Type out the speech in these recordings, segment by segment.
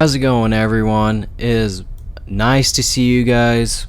How's it going, everyone? It is nice to see you guys.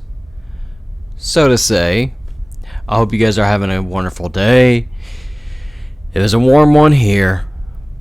So to say, I hope you guys are having a wonderful day. It was a warm one here,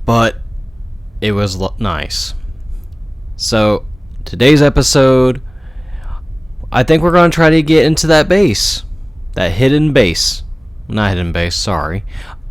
but it was nice. So today's episode, I think we're going to try to get into that base. That hidden base. Not hidden base, sorry.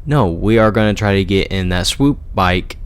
No, we are going to try to get in that swoop bike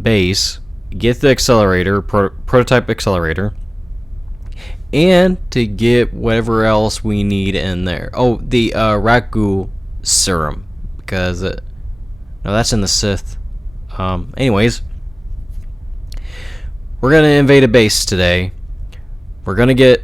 base, get the accelerator, prototype accelerator, and to get whatever else we need in there. Oh, the ragu serum, because no, that's in the Sith. Anyways, we're gonna invade a base today. We're gonna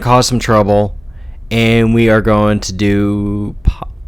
cause some trouble, and we are going to do,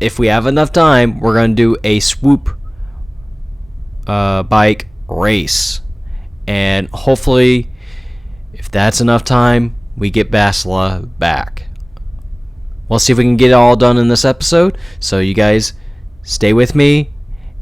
if we have enough time, we're gonna do a swoop bike race, and hopefully, if that's enough time, we get Basila back. We'll see if we can get it all done in this episode. So you guys stay with me,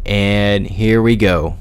and here we go.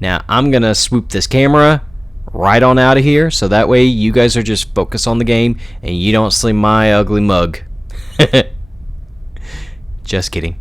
Now I'm gonna swoop this camera right on out of here, so that way you guys are just focused on the game and you don't see my ugly mug. Just kidding.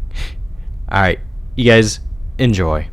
Alright, you guys enjoy.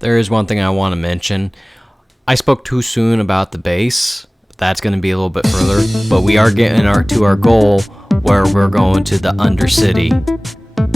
There is one thing I want to mention. I spoke too soon about the base. That's going to be a little bit further, but we are getting to our goal where we're going to the Undercity.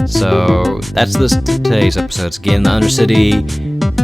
So that's today's episode. It's getting the Undercity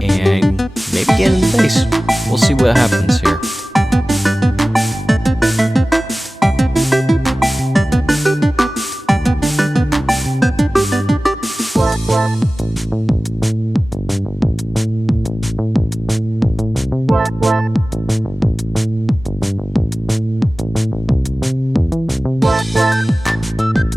and maybe getting the base. We'll see what happens here.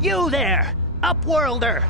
You there, Upworlder!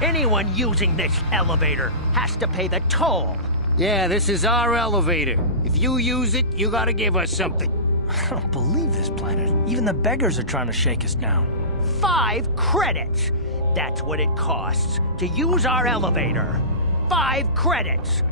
Anyone using this elevator has to pay the toll. Yeah, this is our elevator. If you use it, you gotta give us something. I don't believe this planet. Even the beggars are trying to shake us down. 5 credits! That's what it costs to use our elevator. 5 credits!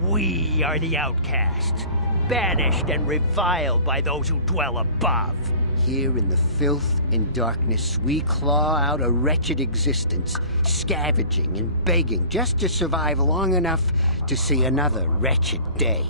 We are the outcasts, banished and reviled by those who dwell above. Here in the filth and darkness, we claw out a wretched existence, scavenging and begging just to survive long enough to see another wretched day.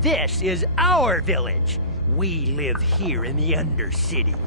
This is our village. We live here in the Undercity.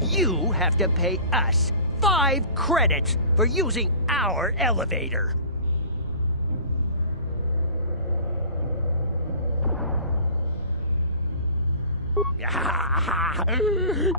You have to pay us 5 credits for using our elevator.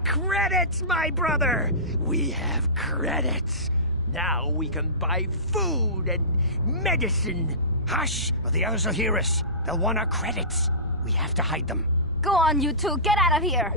Credits, my brother! We have credits. Now we can buy food and medicine. Hush, or the others will hear us. They'll want our credits. We have to hide them. Go on, you two. Get out of here.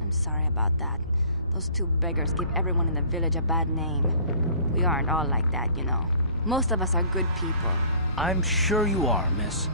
I'm sorry about that. Those 2 beggars give everyone in the village a bad name. We aren't all like that, you know. Most of us are good people. I'm sure you are, miss.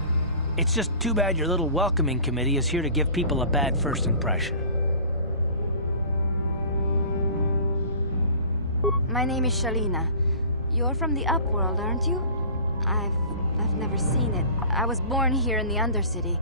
It's just too bad your little welcoming committee is here to give people a bad first impression. My name is Shalina. You're from the Upworld, aren't you? I've never seen it. I was born here in the Undercity.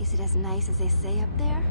Is it as nice as they say up there?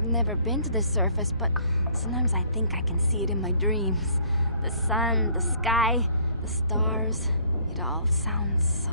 I've never been to the surface, but sometimes I think I can see it in my dreams. The sun, the sky, the stars. It all sounds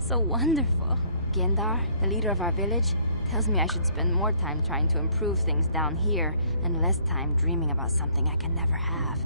so wonderful. Gendar, the leader of our village, tells me I should spend more time trying to improve things down here and less time dreaming about something I can never have.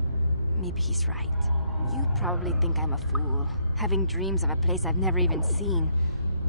Maybe he's right. You probably think I'm a fool, having dreams of a place I've never even seen.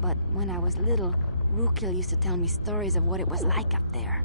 But when I was little, Rukil used to tell me stories of what it was like up there.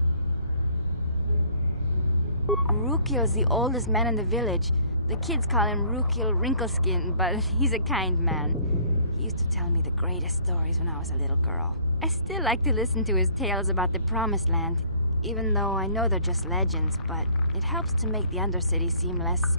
Rukil's the oldest man in the village. The kids call him Rukil Wrinkleskin, but he's a kind man. He used to tell me the greatest stories when I was a little girl. I still like to listen to his tales about the Promised Land, even though I know they're just legends, but it helps to make the Undercity seem less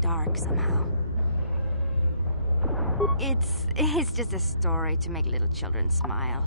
dark somehow. It's just a story to make little children smile.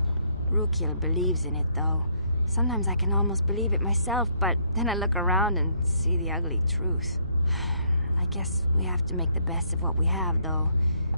Rukil believes in it, though. Sometimes I can almost believe it myself, but then I look around and see the ugly truth. I guess we have to make the best of what we have, though.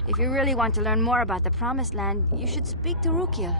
If you really want to learn more about the Promised Land, you should speak to Rukil.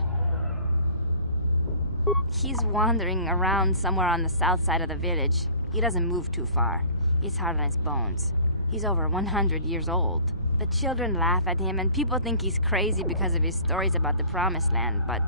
He's wandering around somewhere on the south side of the village. He doesn't move too far. He's hard on his bones. He's over 100 years old. The children laugh at him, and people think he's crazy because of his stories about the Promised Land, but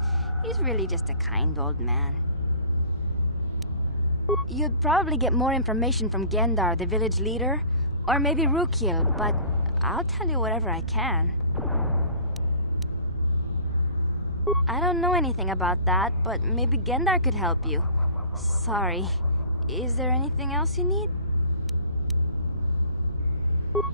he's really just a kind old man. You'd probably get more information from Gendar, the village leader, or maybe Rukil, but I'll tell you whatever I can. I don't know anything about that, but maybe Gendar could help you. Sorry. Is there anything else you need?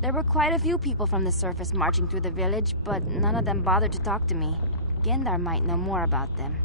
There were quite a few people from the surface marching through the village, but none of them bothered to talk to me. Gendar might know more about them.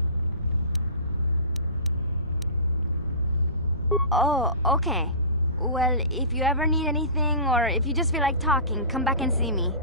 Oh, okay. Well, if you ever need anything, or if you just feel like talking, come back and see me.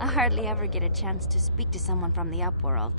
I hardly ever get a chance to speak to someone from the Upworld.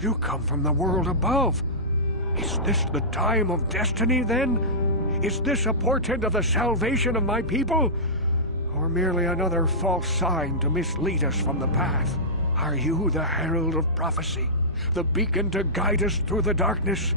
You come from the world above. Is this the time of destiny, then? Is this a portent of the salvation of my people? Or merely another false sign to mislead us from the path? Are you the herald of prophecy? The beacon to guide us through the darkness?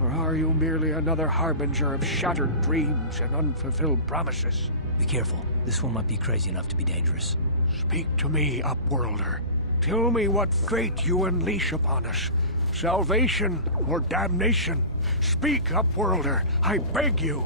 Or are you merely another harbinger of shattered dreams and unfulfilled promises? Be careful. This one might be crazy enough to be dangerous. Speak to me, Upworlder. Tell me what fate you unleash upon us. Salvation or damnation? Speak, Upworlder, I beg you.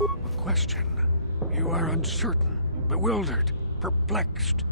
A question. You are uncertain, bewildered, perplexed.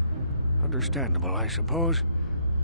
Understandable, I suppose.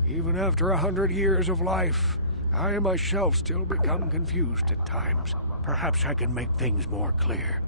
Even after 100 years of life, I myself still become confused at times. Perhaps I can make things more clear.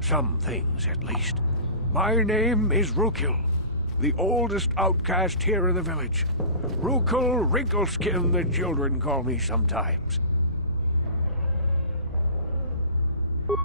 Some things, at least. My name is Rukil, the oldest outcast here in the village. Rukil Wrinkleskin, the children call me sometimes.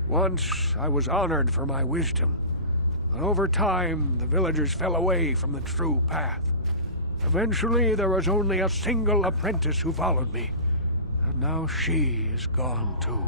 Once, I was honored for my wisdom. But over time, the villagers fell away from the true path. Eventually, there was only a single apprentice who followed me. And now she is gone too.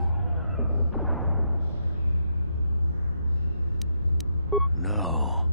No,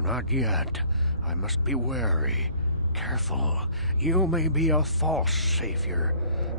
not yet. I must be wary. Careful. You may be a false savior.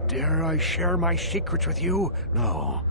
Dare I share my secrets with you? No,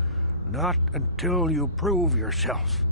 not until you prove yourself.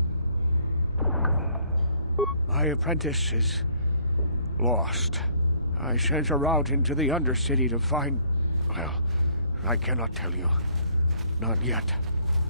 My apprentice is lost. I sent her out into the Undercity to find... Well, I cannot tell you. Not yet.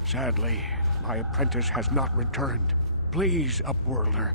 Sadly, my apprentice has not returned. Please, Upworlder,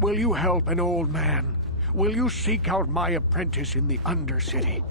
will you help an old man? Will you seek out my apprentice in the Undercity?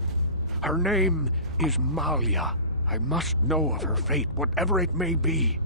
Her name is Malia. I must know of her fate, whatever it may be.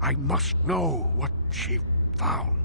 I must know what she found.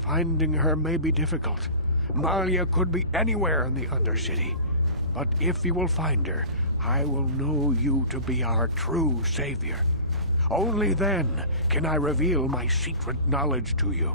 Finding her may be difficult. Malia could be anywhere in the Undercity. But if you will find her, I will know you to be our true savior. Only then can I reveal my secret knowledge to you.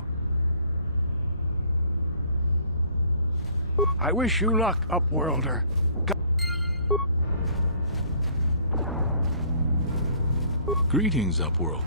I wish you luck, Upworlder. Greetings, Upworlder.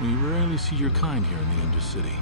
We rarely see your kind here in the Undercity.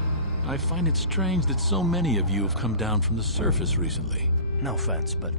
I find it strange that so many of you have come down from the surface recently. No offense, but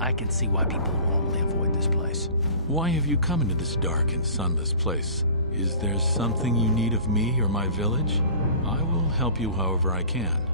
I can see why people normally avoid this place. Why have you come into this dark and sunless place? Is there something you need of me or my village? I will help you however I can.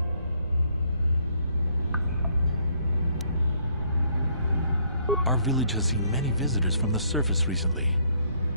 Our village has seen many visitors from the surface recently.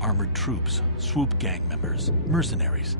Armored troops, swoop gang members, mercenaries.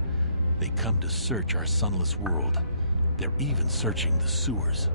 They come to search our sunless world. They're even searching the sewers.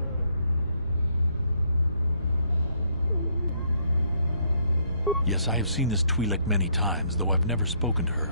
Yes, I have seen this Twi'lek many times, though I've never spoken to her.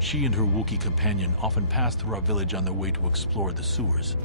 She and her Wookiee companion often pass through our village on their way to explore the sewers.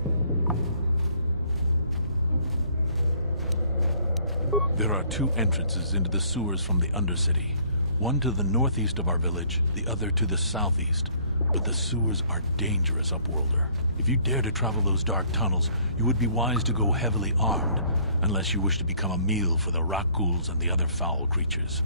There are two entrances into the sewers from the Undercity. One to the northeast of our village, the other to the southeast. But the sewers are dangerous, Upworlder. If you dare to travel those dark tunnels, you would be wise to go heavily armed, unless you wish to become a meal for the rock ghouls and the other foul creatures.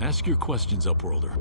Ask your questions, Upworlder.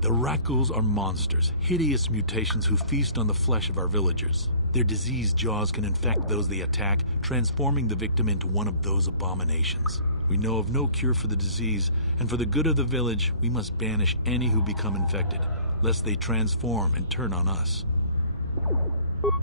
The rat ghouls are monsters, hideous mutations who feast on the flesh of our villagers. Their diseased jaws can infect those they attack, transforming the victim into one of those abominations. We know of no cure for the disease, and for the good of the village, we must banish any who become infected, lest they transform and turn on us.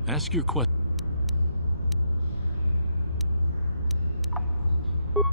Ask your question.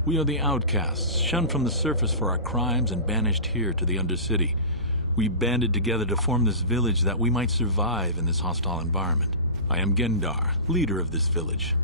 We are the outcasts, shunned from the surface for our crimes and banished here to the Undercity. We banded together to form this village that we might survive in this hostile environment. I am Gendar, leader of this village,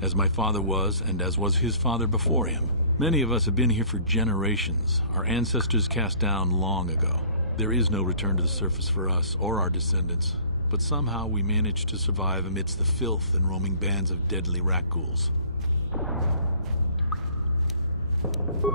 as my father was and as was his father before him. Many of us have been here for generations, our ancestors cast down long ago. There is no return to the surface for us or our descendants, but somehow we managed to survive amidst the filth and roaming bands of deadly rat ghouls.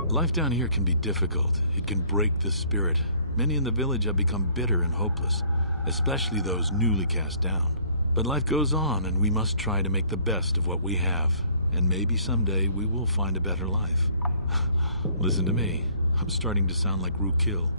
Life down here can be difficult. It can break the spirit. Many in the village have become bitter and hopeless, especially those newly cast down. But life goes on, and we must try to make the best of what we have. And maybe someday we will find a better life. Listen to me. I'm starting to sound like Rookil.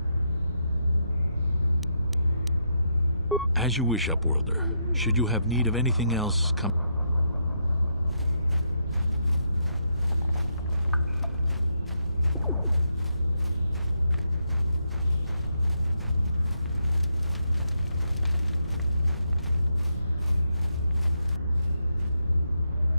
As you wish, Upworlder. Should you have need of anything else, come...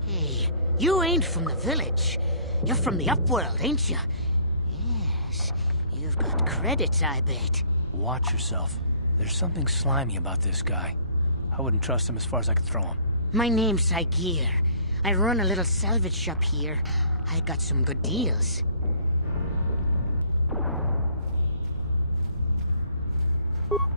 Hey, you ain't from the village. You're from the Upworld, ain't you? Yes, you've got credits, I bet. Watch yourself. There's something slimy about this guy. I wouldn't trust him as far as I could throw him. My name's Saigir. I run a little salvage shop here. I got some good deals.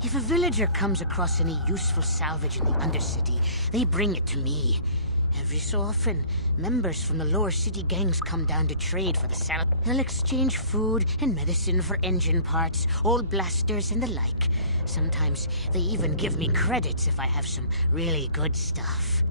If a villager comes across any useful salvage in the Undercity, they bring it to me. Every so often, members from the lower city gangs come down to trade for the salvage. They'll exchange food and medicine for engine parts, old blasters, and the like. Sometimes they even give me credits if I have some really good stuff.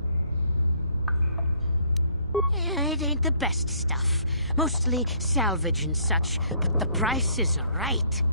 It ain't the best stuff. Mostly salvage and such, but the prices are right.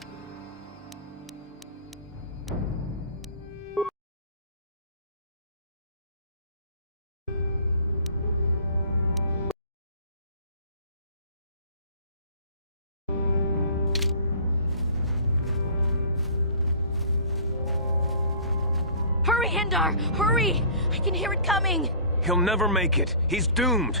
Hurry, Hindar! Hurry! I can hear it coming! He'll never make it. He's doomed.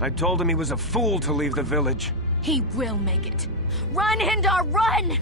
I told him he was a fool to leave the village. He will make it. Run, Hindar, run!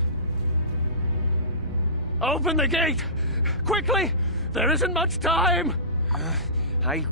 Open the gate! Quickly! There isn't much time! I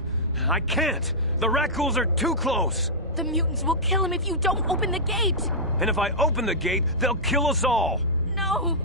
can't. The Rakghouls are too close. The mutants will kill him if you don't open the gate! And if I open the gate, they'll kill us all. No!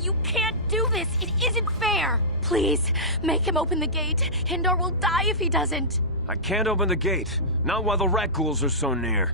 You can't do this! It isn't fair! Please, make him open the gate. Hindar will die if he doesn't. I can't open the gate. Not while the Rakghouls are so near.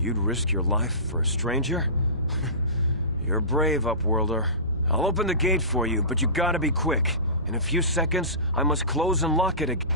You'd risk your life for a stranger? You're brave, Upworlder. I'll open the gate for you, but you gotta be quick. In a few seconds, I must close and lock it again.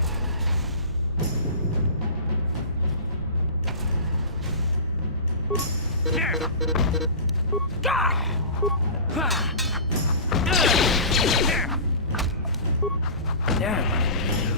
Damn,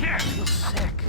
I feel sick.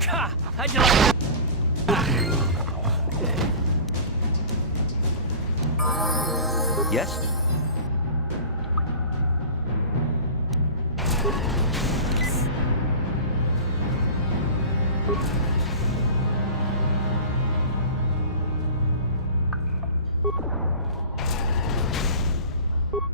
Ha! How'd you like Yes?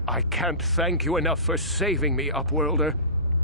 I can't thank you enough for saving me, Upworlder.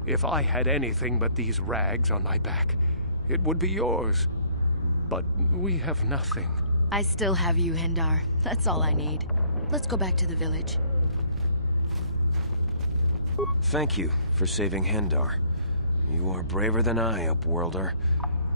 If I had anything but these rags on my back, it would be yours. But we have nothing. I still have you, Hindar. That's all I need. Let's go back to the village. Thank you for saving Hendar. You are braver than I, Upworlder.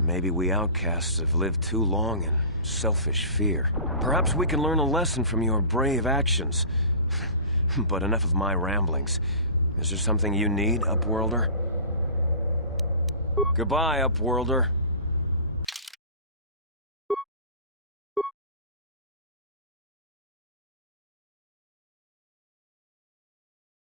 Maybe we outcasts have lived too long in selfish fear. Perhaps we can learn a lesson from your brave actions. But enough of my ramblings. Is there something you need, Upworlder? Goodbye, Upworlder.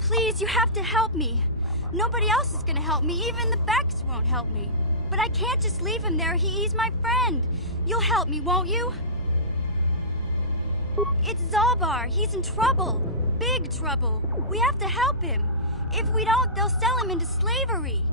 Please, you have to help me. Nobody else is gonna help me. Even the Becks won't help me. But I can't just leave him there. He's my friend. You'll help me, won't you? It's Zalbar. He's in trouble. Big trouble. We have to help him. If we don't, they'll sell him into slavery.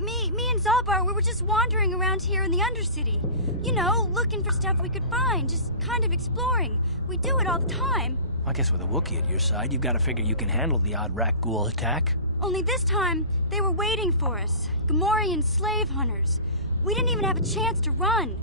Me and Zalbar, we were just wandering around here in the Undercity. You know, looking for stuff we could find, just kind of exploring. We do it all the time. I guess with a Wookiee at your side, you've got to figure you can handle the odd rat ghoul attack. Only this time, they were waiting for us. Gamorrean slave hunters. We didn't even have a chance to run.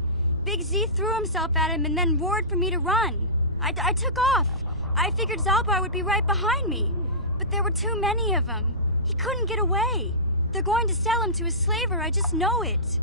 Big Z threw himself at him and then roared for me to run. I took off. I figured Zalbar would be right behind me. But there were too many of them. He couldn't get away. They're going to sell him to a slaver, I just know it.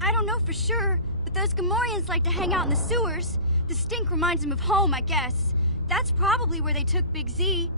I don't know for sure, but those Gamorreans like to hang out in the sewers. The stink reminds them of home, I guess. That's probably where they took Big Z.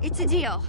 It's a deal.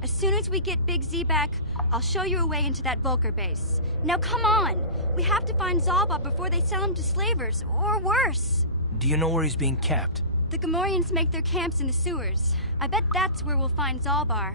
As soon as we get Big Z back, I'll show you a way into that Vulcar base. Now come on! We have to find Zalba before they sell him to slavers, or worse. Do you know where he's being kept? The Gamorreans make their camps in the sewers. I bet that's where we'll find Zalbar.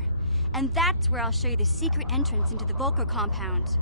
And that's where I'll show you the secret entrance into the Vulcar compound.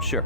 Sure.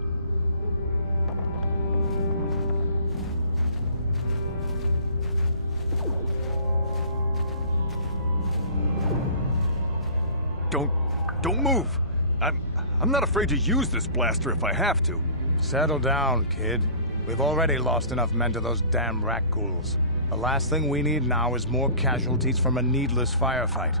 Don't move! I'm not afraid to use this blaster if I have to. Settle down, kid. We've already lost enough men to those damn rat ghouls. The last thing we need now is more casualties from a needless firefight.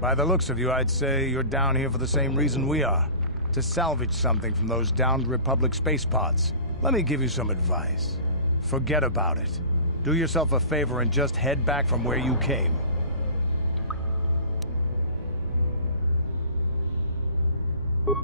By the looks of you, I'd say you're down here for the same reason we are. To salvage something from those downed Republic space pods. Let me give you some advice. Forget about it. Do yourself a favor and just head back from where you came.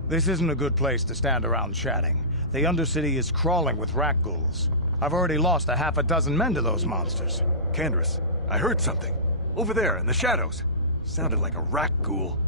This isn't a good place to stand around chatting. The Undercity is crawling with rat ghouls. I've already lost a half a dozen men to those monsters. Candace, I heard something. Over there, in the shadows. Sounded like a rat ghoul.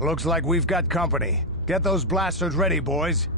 Looks like we've got company. Get those blasters ready, boys.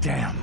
Damn.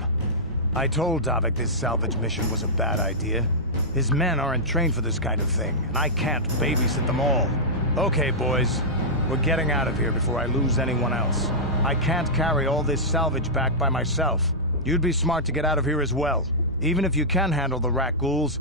I told Davik this salvage mission was a bad idea. His men aren't trained for this kind of thing, and I can't babysit them all. Okay, boys. We're getting out of here before I lose anyone else. I can't carry all this salvage back by myself. You'd be smart to get out of here as well. Even if you can handle the rat ghouls,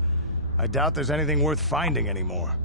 I doubt there's anything worth finding anymore.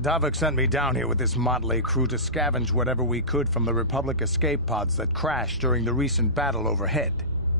Davik sent me down here with this motley crew to scavenge whatever we could from the Republic escape pods that crashed during the recent battle overhead.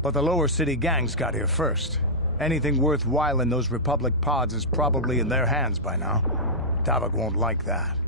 But the lower city gangs got here first. Anything worthwhile in those Republic pods is probably in their hands by now. Davik won't like that.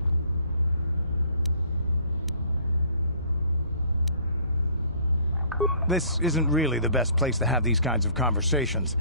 This isn't really the best place to have these kinds of conversations,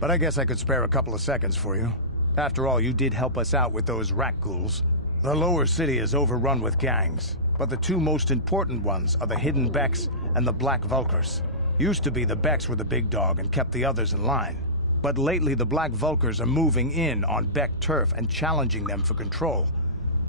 but I guess I could spare a couple of seconds for you. After all, you did help us out with those rat ghouls. The lower city is overrun with gangs, but the two most important ones are the Hidden Becks and the Black Vulkars. Used to be the Becks were the big dog and kept the others in line. But lately the Black Vulkars are moving in on Beck turf and challenging them for control.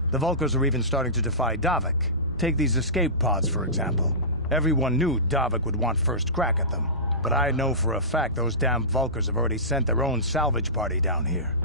The Vulkars are even starting to defy Davik. Take these escape pods, for example. Everyone knew Davik would want first crack at them. but I know for a fact those damn Vulkars have already sent their own salvage party down here.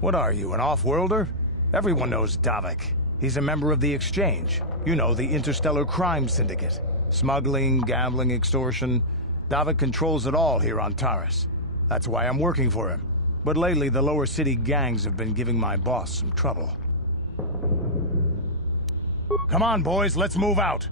What are you, an off-worlder? Everyone knows Davik. He's a member of the Exchange. You know, the Interstellar Crime Syndicate. Smuggling, gambling, extortion. Davik controls it all here on Taris. That's why I'm working for him. But lately, the lower city gangs have been giving my boss some trouble. Come on, boys, let's move out!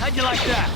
How'd you like that?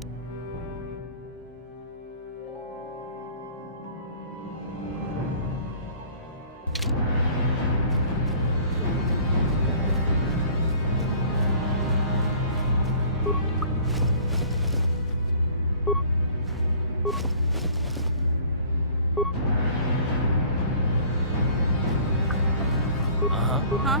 Huh?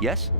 Yes?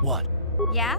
What? Yeah?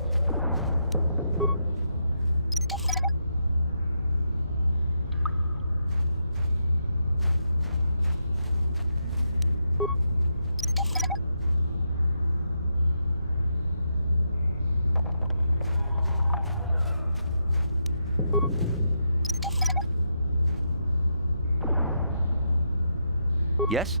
Yes?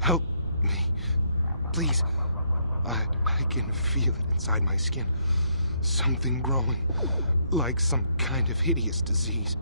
Help me. Please. I can feel it inside my skin. Something growing. Like some kind of hideous disease.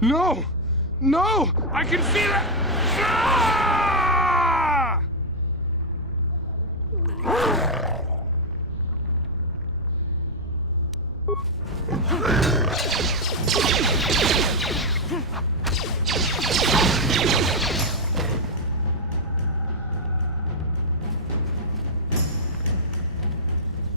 No! No! I can feel it! Ah!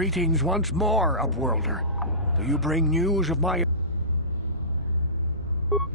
Greetings once more, Upworlder. Do you bring news of my...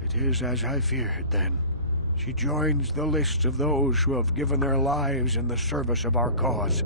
It is as I feared, then. She joins the list of those who have given their lives in the service of our cause.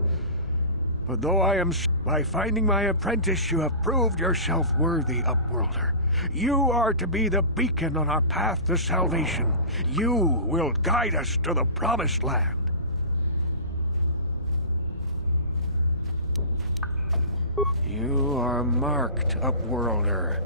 But though I am... By finding my apprentice, you have proved yourself worthy, Upworlder. You are to be the beacon on our path to salvation. You will guide us to the Promised Land. You are marked, Upworlder.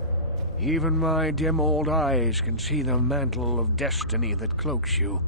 Even my dim old eyes can see the mantle of destiny that cloaks you.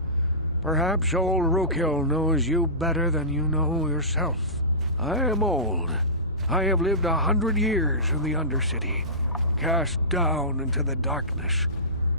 Perhaps old Rookhill knows you better than you know yourself. I am old. I have lived 100 years in the Undercity, cast down into the darkness.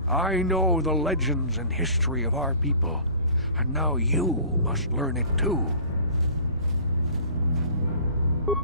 I know the legends and history of our people, and now you must learn it too.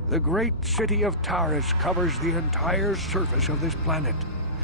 The great city of Taris covers the entire surface of this planet.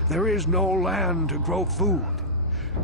There is no land to grow food.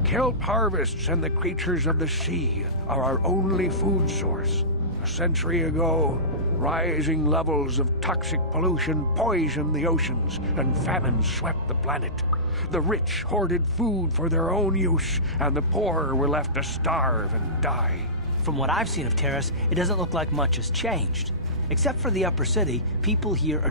Kelp harvests and the creatures of the sea are our only food source. A century ago, rising levels of toxic pollution poisoned the oceans, and famine swept the planet. The rich hoarded food for their own use, and the poor were left to starve and die. From what I've seen of Terrace, it doesn't look like much has changed. Except for the upper city, people here are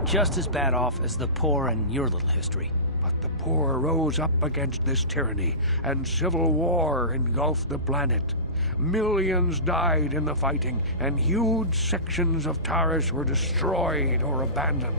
just as bad off as the poor in your little history. But the poor rose up against this tyranny, and civil war engulfed the planet. Millions died in the fighting, and huge sections of Taris were destroyed or abandoned.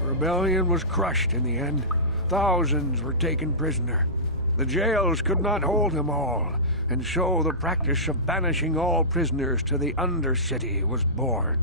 The rebellion was crushed in the end. Thousands were taken prisoner. The jails could not hold them all, and so the practice of banishing all prisoners to the Undercity was born.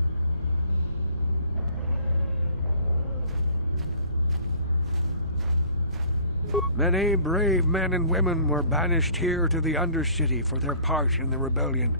Many brave men and women were banished here to the Undercity for their part in the rebellion.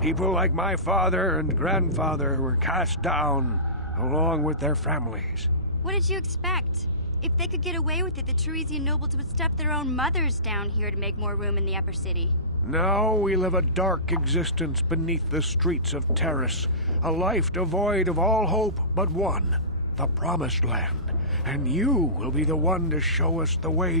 People like my father and grandfather were cast down, along with their families. What did you expect? If they could get away with it, the Teresian nobles would stuff their own mothers down here to make more room in the upper city. Now we live a dark existence beneath the streets of Terrace, a life devoid of all hope but one, the Promised Land. And you will be the one to show us the way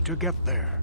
to get there.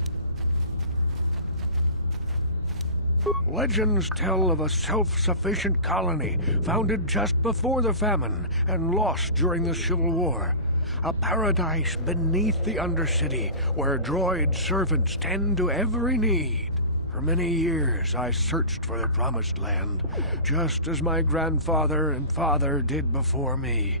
Legends tell of a self-sufficient colony founded just before the famine and lost during the Civil War. A paradise beneath the Undercity where droid servants tend to every need. For many years I searched for the Promised Land, just as my grandfather and father did before me.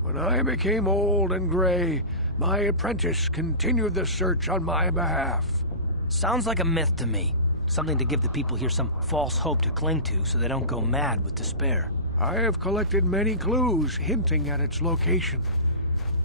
When I became old and gray, my apprentice continued the search on my behalf. Sounds like a myth to me. Something to give the people here some false hope to cling to so they don't go mad with despair. I have collected many clues hinting at its location.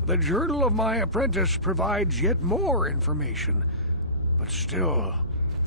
The journal of my apprentice provides yet more information. But still,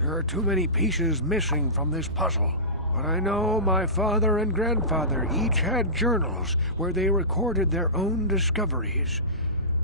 there are too many pieces missing from this puzzle. But I know my father and grandfather each had journals where they recorded their own discoveries.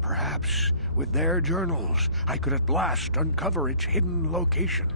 Perhaps with their journals, I could at last uncover its hidden location.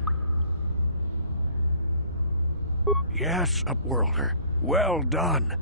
Yes, Upworlder, well done.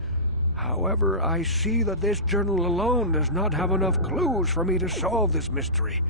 However, I see that this journal alone does not have enough clues for me to solve this mystery.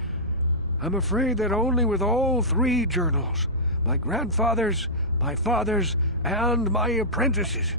I'm afraid that only with all three journals, my grandfather's, my father's, and my apprentice's,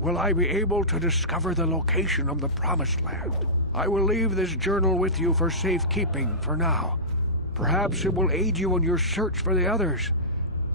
will I be able to discover the location of the Promised Land. I will leave this journal with you for safekeeping for now. Perhaps it will aid you in your search for the others.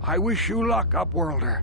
I wish you luck, Upworlder,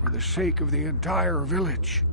for the sake of the entire village.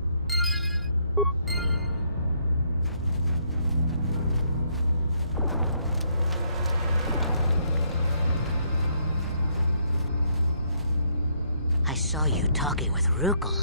I saw you talking with Rukel.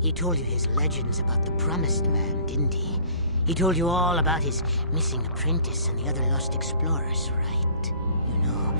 He told you his legends about the Promised Land, didn't he? He told you all about his missing apprentice and the other lost explorers, right? You know,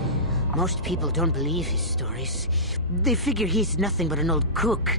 most people don't believe his stories. They figure he's nothing but an old cook.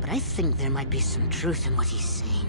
But I think there might be some truth in what he's saying.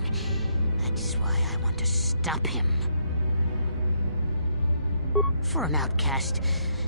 That's why I want to stop him. For an outcast,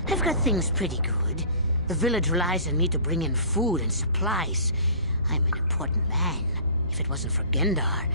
I've got things pretty good. The village relies on me to bring in food and supplies. I'm an important man. If it wasn't for Gendar,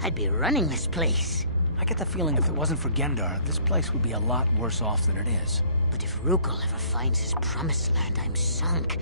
I'd be running this place. I get the feeling if it wasn't for Gendar, this place would be a lot worse off than it is. But if Rukal ever finds his promised land, I'm sunk.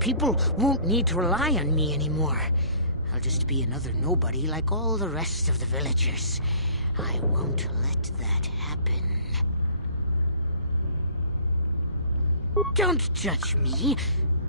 People won't need to rely on me anymore. I'll just be another nobody like all the rest of the villagers. I won't let that happen. Don't judge me.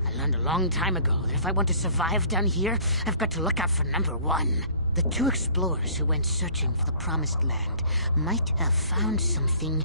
I learned a long time ago that if I want to survive down here, I've got to look out for number one. The two explorers who went searching for the Promised Land might have found something.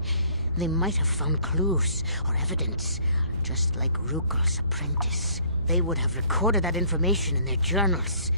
They might have found clues or evidence, just like Rukal's apprentice. They would have recorded that information in their journals.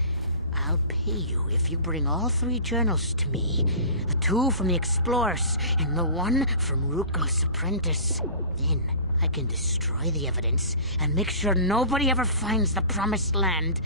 I'll pay you if you bring all 3 journals to me. The 2 from the explorers and the 1 from Rukal's apprentice. Then I can destroy the evidence and make sure nobody ever finds the Promised Land.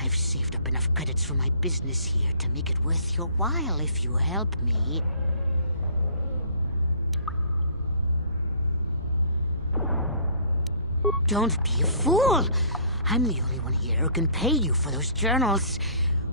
I've saved up enough credits for my business here to make it worth your while if you help me. Don't be a fool! I'm the only one here who can pay you for those journals.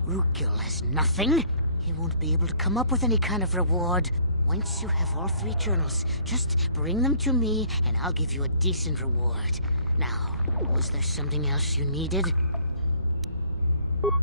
Rukil has nothing. He won't be able to come up with any kind of reward. Once you have all 3 journals, just bring them to me and I'll give you a decent reward. Now, was there something else you needed?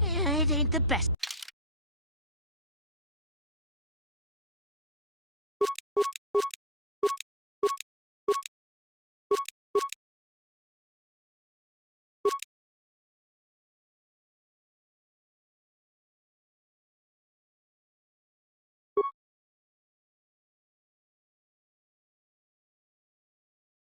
It ain't the best.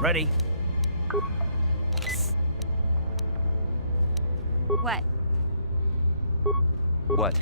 Ready? What? What?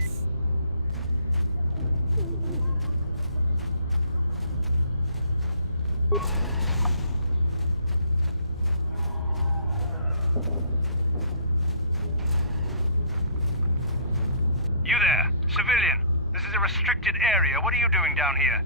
You there, civilian. This is a restricted area. What are you doing down here?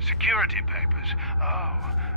Security papers. Oh,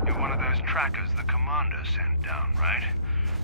you're one of those trackers the commander sent down, right?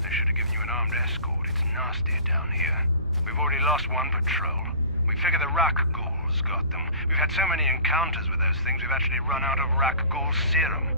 They should have given you an armed escort. It's nasty down here. We've already lost one patrol. We figure the Rak ghouls got them. We've had so many encounters with those things, we've actually run out of Rak ghoul serum.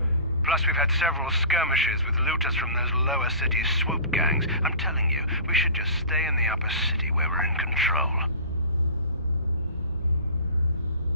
Plus, we've had several skirmishes with looters from those lower city swoop gangs. I'm telling you, we should just stay in the upper city where we're in control.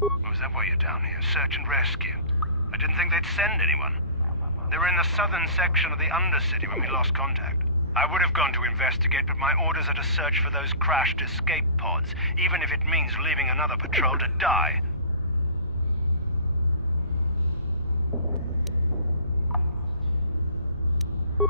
Or is that why you're down here? Search and rescue? I didn't think they'd send anyone. They were in the southern section of the Undercity when we lost contact. I would have gone to investigate, but my orders are to search for those crashed escape pods, even if it means leaving another patrol to die.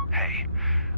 Hey,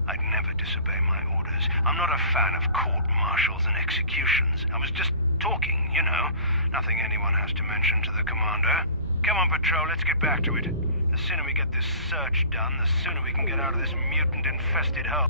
I'd never disobey my orders. I'm not a fan of court-martials and executions. I was just talking, you know. Nothing anyone has to mention to the commander. Come on, patrol, let's get back to it. The sooner we get this search done, the sooner we can get out of this mutant-infested hole.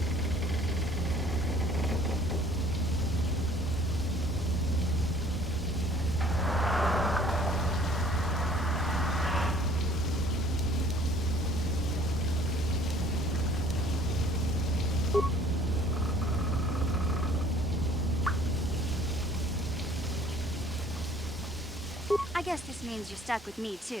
guess this means you're stuck with me, too.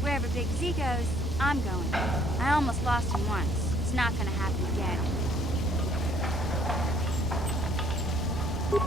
Wherever Big Z goes, I'm going. I almost lost him once. It's not gonna happen again.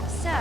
So,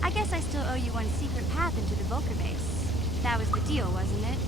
I guess I still owe you one secret path into the Volker base. That was the deal, wasn't it?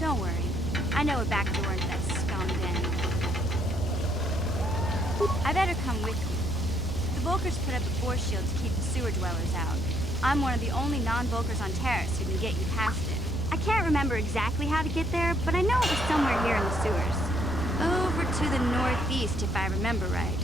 Don't worry. I know a back door into that scum den. I better come with you. The Volkers put up a force shield to keep the sewer dwellers out. I'm one of the only non-Volkers on Terrace who can get you past it. I can't remember exactly how to get there, but I know it was somewhere here in the sewers. Over to the northeast, if I remember right.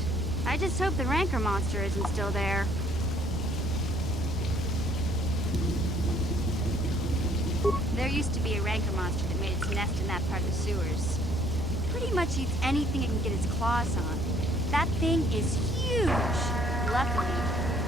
I just hope the Rancor monster isn't still there. There used to be a Rancor monster that made its nest in that part of the sewers. Pretty much eats anything it can get its claws on. That thing is huge! Luckily,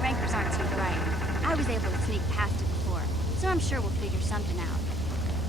Rancors aren't too bright. I was able to sneak past it before, so I'm sure we'll figure something out.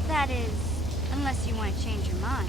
That is, unless you want to change your mind.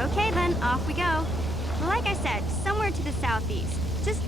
Okay then, off we go. Like I said, somewhere to the southeast. Just...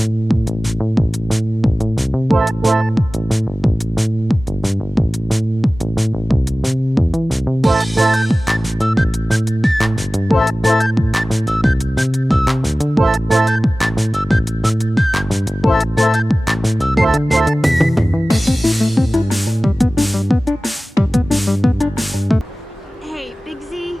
Hey, Big Z.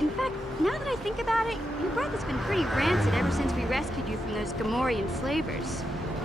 In fact, now that I think about it, your breath has been pretty rancid ever since we rescued you from those Gamorrean slavers.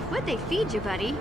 What'd they feed you, buddy?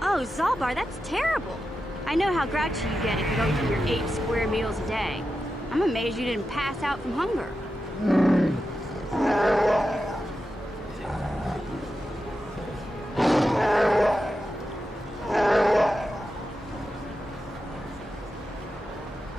Oh, Zalbar, that's terrible. I know how grouchy you get if you don't eat your 8 square meals a day. I'm amazed you didn't pass out from hunger.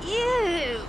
Ew!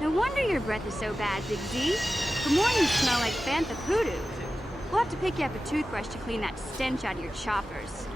No wonder your breath is so bad, Big Z. Good morning smell like Bantha Poodoo. We'll have to pick you up a toothbrush to clean that stench out of your choppers.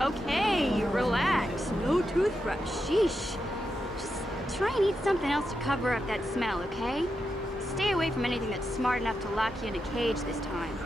Okay, relax. No toothbrush. Sheesh. Just try and eat something else to cover up that smell, okay? Stay away from anything that's smart enough to lock you in a cage this time.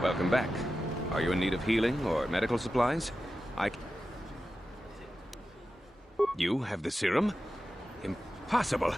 Welcome back. Are you in need of healing or medical supplies? You have the serum? Impossible.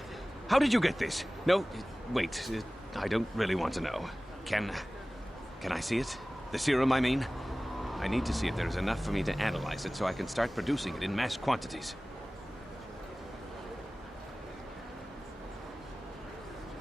How did you get this? No, wait. I don't really want to know. Can I see it? The serum, I mean? I need to see if there is enough for me to analyze it so I can start producing it in mass quantities.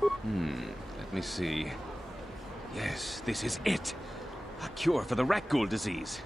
Let me see. Yes, this is it. A cure for the rat ghoul disease.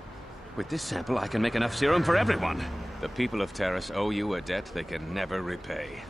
With this sample, I can make enough serum for everyone. The people of Terrace owe you a debt they can never repay.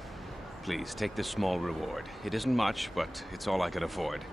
Please, take this small reward. It isn't much, but it's all I can afford.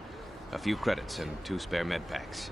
A few credits and 2 spare med packs.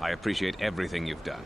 I appreciate everything you've done.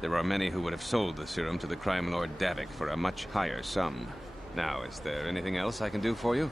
There are many who would have sold the serum to the crime lord Davik for a much higher sum. Now, is there anything else I can do for you?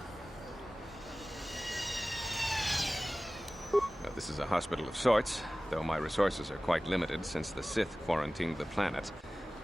This is a hospital of sorts, though my resources are quite limited since the Sith quarantined the planet.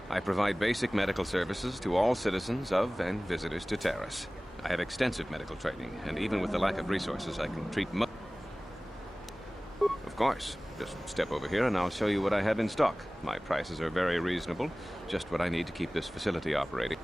I provide basic medical services to all citizens of and visitors to Terrace. I have extensive medical training, and even with the lack of resources, I can treat Of course. Just step over here and I'll show you what I have in stock. My prices are very reasonable, just what I need to keep this facility operating.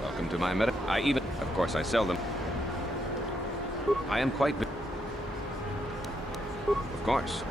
Welcome to my Of course, I sell them. I am quite... Of course.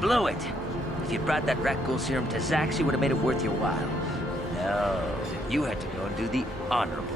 Blew it. If you brought that rat ghoul serum to Zax, you would have made it worth your while. No, you had to go and do the honorable thing.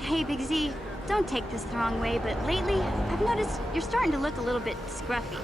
Hey, Big Z, don't take this the wrong way, but lately, I've noticed you're starting to look a little bit scruffy.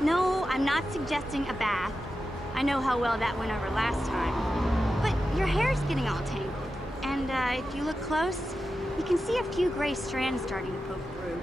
No, I'm not suggesting a bath. I know how well that went over last time. But your hair's getting all tangled. And if you look close, you can see a few gray strands starting to poke through.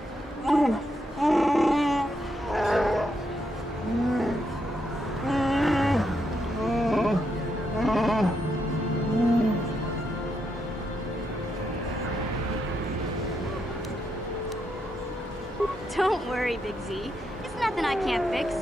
Don't worry, Big Z. It's nothing I can't fix.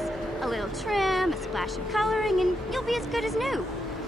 A little trim, a splash of coloring, and you'll be as good as new.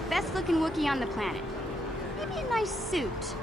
Best looking Wookiee on the planet. Maybe a nice suit.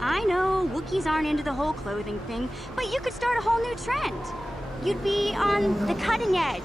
I know, Wookiees aren't into the whole clothing thing, but you could start a whole new trend. You'd be on the cutting edge.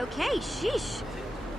Okay, sheesh.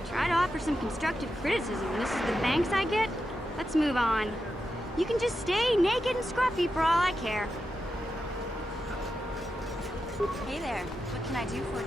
Try to offer some constructive criticism and this is the thanks I get? Let's move on. You can just stay naked and scruffy for all I care. Hey there, what can I do for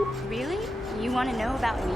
you? Really? You want to know about me?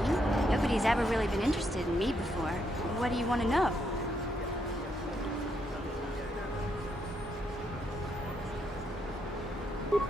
Nobody's ever really been interested in me before. What do you want to know?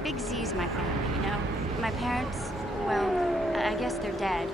Big Z's my family, you know? My parents, well, I guess they're dead.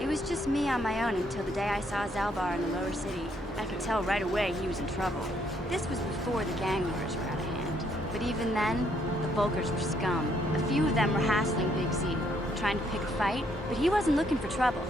It was just me on my own until the day I saw Zalbar in the lower city. I could tell right away he was in trouble. This was before the gang wars were out of hand. But even then, the Volkers were scum. A few of them were hassling Big Z, trying to pick a fight, but he wasn't looking for trouble.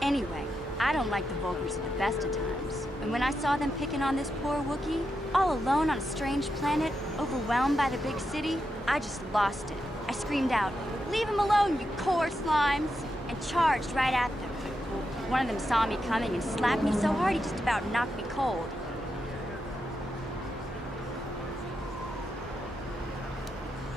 Anyway, I don't like the Volkers at the best of times. And when I saw them picking on this poor Wookiee, all alone on a strange planet, overwhelmed by the big city, I just lost it. I screamed out, "Leave him alone, you core slimes!" And and charged right at them. Well, one of them saw me coming and slapped me so hard he just about knocked me cold.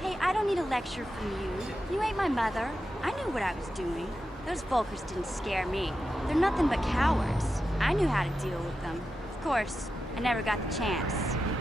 Hey, I don't need a lecture from you. You ain't my mother. I knew what I was doing. Those Volkers didn't scare me. They're nothing but cowards. I knew how to deal with them. Of course, I never got the chance.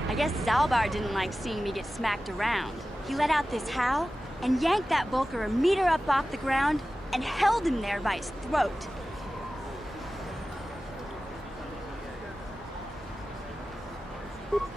I guess Zalbar didn't like seeing me get smacked around. He let out this howl and yanked that Volker a meter up off the ground and held him there by his throat.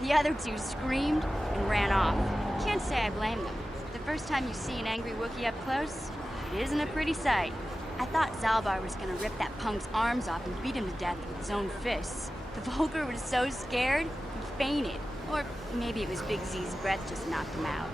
The other two screamed and ran off. Can't say I blame them. The first time you see an angry Wookiee up close, it isn't a pretty sight. I thought Zalbar was gonna rip that punk's arms off and beat him to death with his own fists. The Volker was so scared, he fainted. Or maybe it was Big Z's breath just knocked him out.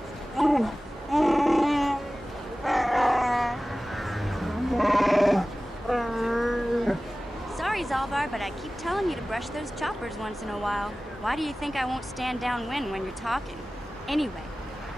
Sorry, Zalbar, but I keep telling you to brush those choppers once in a while. Why do you think I won't stand downwind when you're talking? Anyway,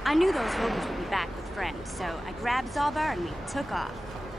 I knew those Volkers would be back with friends, so I grabbed Zalbar and we took off.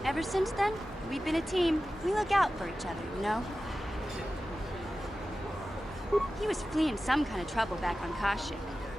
Ever since then, we've been a team. We look out for each other, you know? He was fleeing some kind of trouble back on Kashyyyk.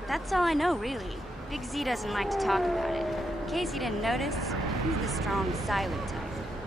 That's all I know, really. Big Z doesn't like to talk about it. In case you didn't notice, he's the strong, silent type.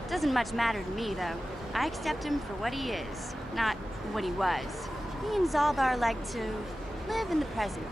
Doesn't much matter to me, though. I accept him for what he is, not what he was. Me and Zalbar like to live in the present.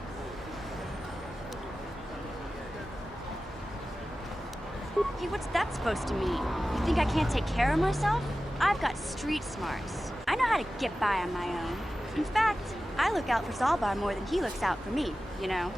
Hey, what's that supposed to mean? You think I can't take care of myself? I've got street smarts. I know how to get by on my own. In fact, I look out for Zalbar more than he looks out for me, you know?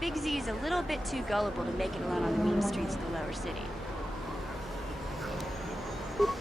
Big Z's a little bit too gullible to make it alone on the mean streets of the lower city.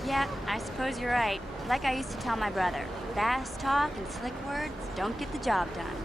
Yeah, I suppose you're right. Like I used to tell my brother, fast talk and slick words don't get the job done.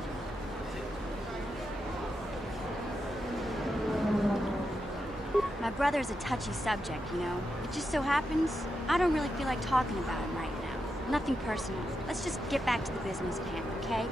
My brother's a touchy subject, you know? It just so happens, I don't really feel like talking about him right now. Nothing personal. Let's just get back to the business camp, okay?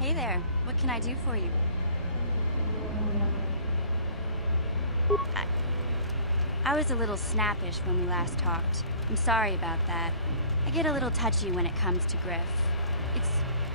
Hey there, what can I do for you? I was a little snappish when we last talked. I'm sorry about that. I get a little touchy when it comes to Griff. It's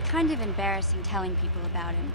kind of embarrassing telling people about him.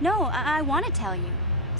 No, I want to tell you.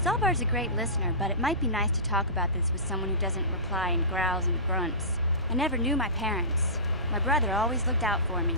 Zalbar's a great listener, but it might be nice to talk about this with someone who doesn't reply in growls and grunts. I never knew my parents. My brother always looked out for me.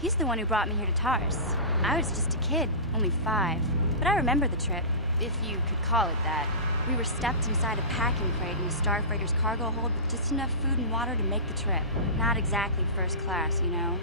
He's the one who brought me here to Tars. I was just a kid, only 5. But I remember the trip, if you could call it that. We were stuffed inside a packing crate in a starfreighter's cargo hold with just enough food and water to make the trip. Not exactly first class, you know?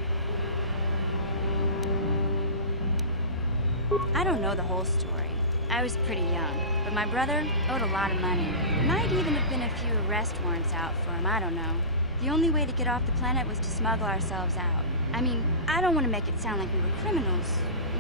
I don't know the whole story. I was pretty young, but my brother owed a lot of money. Might even have been a few arrest warrants out for him, I don't know. The only way to get off the planet was to smuggle ourselves out. I mean, I don't want to make it sound like we were criminals.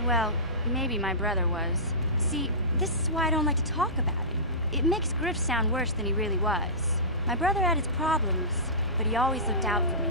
Well, maybe my brother was. See, this is why I don't like to talk about it. It makes Griff sound worse than he really was. My brother had his problems, but he always looked out for me.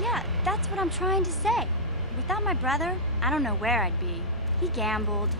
Yeah, that's what I'm trying to say. Without my brother, I don't know where I'd be. He gambled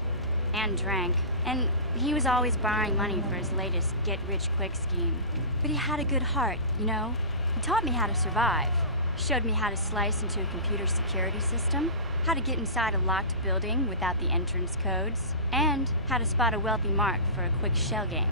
and drank, and he was always borrowing money for his latest get-rich-quick scheme. But he had a good heart, you know? He taught me how to survive. Showed me how to slice into a computer security system, how to get inside a locked building without the entrance codes, and how to spot a wealthy mark for a quick shell game.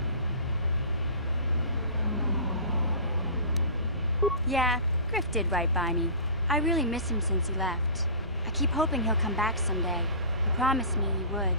Yeah, Griff did right by me. I really miss him since he left. I keep hoping he'll come back someday. He promised me he would.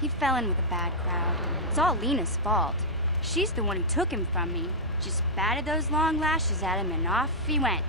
He fell in with a bad crowd. It's all Lena's fault. She's the one who took him from me. Just batted those long lashes at him and off he went.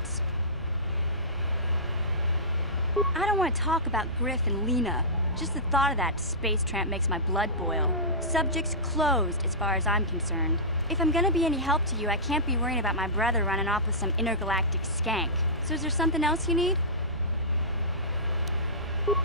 I don't want to talk about Griff and Lena. Just the thought of that space tramp makes my blood boil. Subject's closed as far as I'm concerned. If I'm gonna be any help to you, I can't be worrying about my brother running off with some intergalactic skank. So is there something else you need?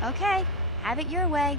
Okay, have it your way.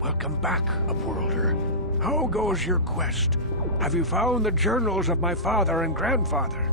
Welcome back, Upworlder. How goes your quest? Have you found the journals of my father and grandfather?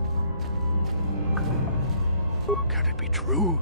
Can it be true?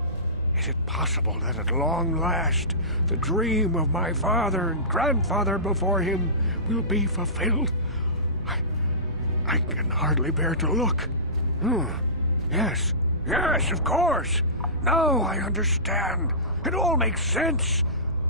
Is it possible that at long last, the dream of my father and grandfather before him will be fulfilled? I can hardly bear to look. Yes, of course. Now I understand. It all makes sense.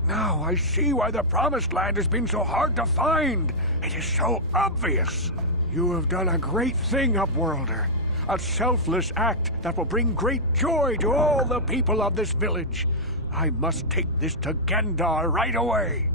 Now I see why the Promised Land has been so hard to find. It is so obvious. You have done a great thing, Upworlder. A selfless act that will bring great joy to all the people of this village. I must take this to Gendar right away.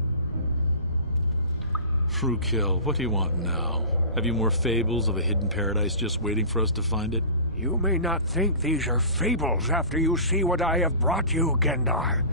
Frukill, what do you want now? Have you more fables of a hidden paradise just waiting for us to find it? You may not think these are fables after you see what I have brought you, Gendar.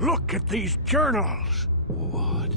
Look at these journals! What?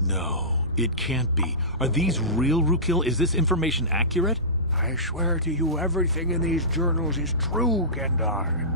No, it can't be. Are these real, Frukill? Is this information accurate? I swear to you everything in these journals is true, Gendar.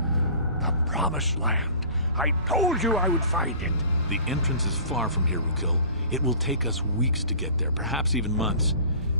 The Promised Land. I told you I would find it. The entrance is far from here, Frukill. It will take us weeks to get there, perhaps even months.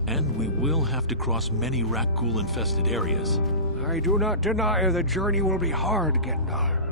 And we will have to cross many Rakghoul-infested areas. I do not deny the journey will be hard, Gendar.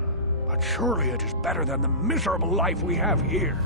But surely it is better than the miserable life we have here.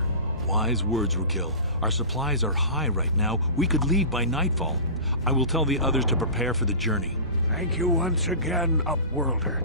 Wise words, Frukill. Our supplies are high right now. We could leave by nightfall. I will tell the others to prepare for the journey. Thank you once again, Upworlder.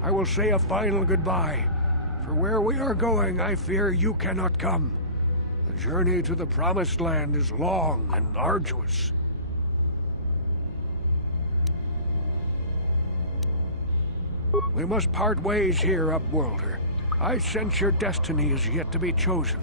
I will say a final goodbye. For where we are going, I fear you cannot come. The journey to the Promised Land is long and arduous. We must part ways here, Upworlder. I sense your destiny is yet to be chosen.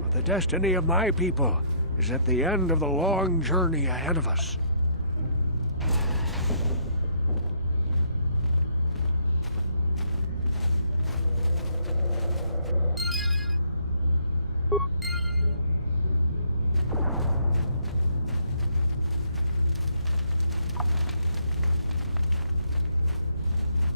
But the destiny of my people is at the end of the long journey ahead of us.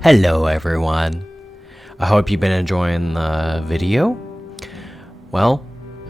Hello everyone. I hope you've been enjoying the video. Well,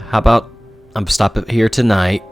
how about I'm stop it here tonight,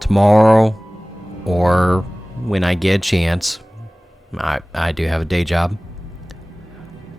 tomorrow, or when I get a chance. I do have a day job.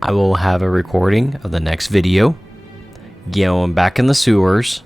I will have a recording of the next video, going back in the sewers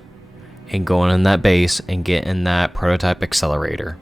and going in that base and getting that prototype accelerator.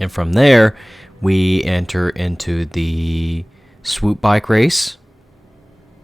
And from there, we enter into the swoop bike race,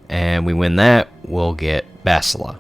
and we win that, we'll get Basila.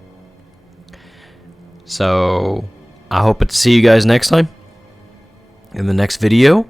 So I hope to see you guys next time in the next video.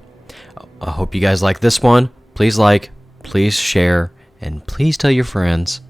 I hope you guys like this one. Please like, please share, and please tell your friends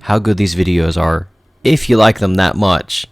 how good these videos are if you like them that much.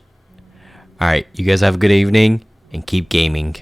Alright, you guys have a good evening and keep gaming.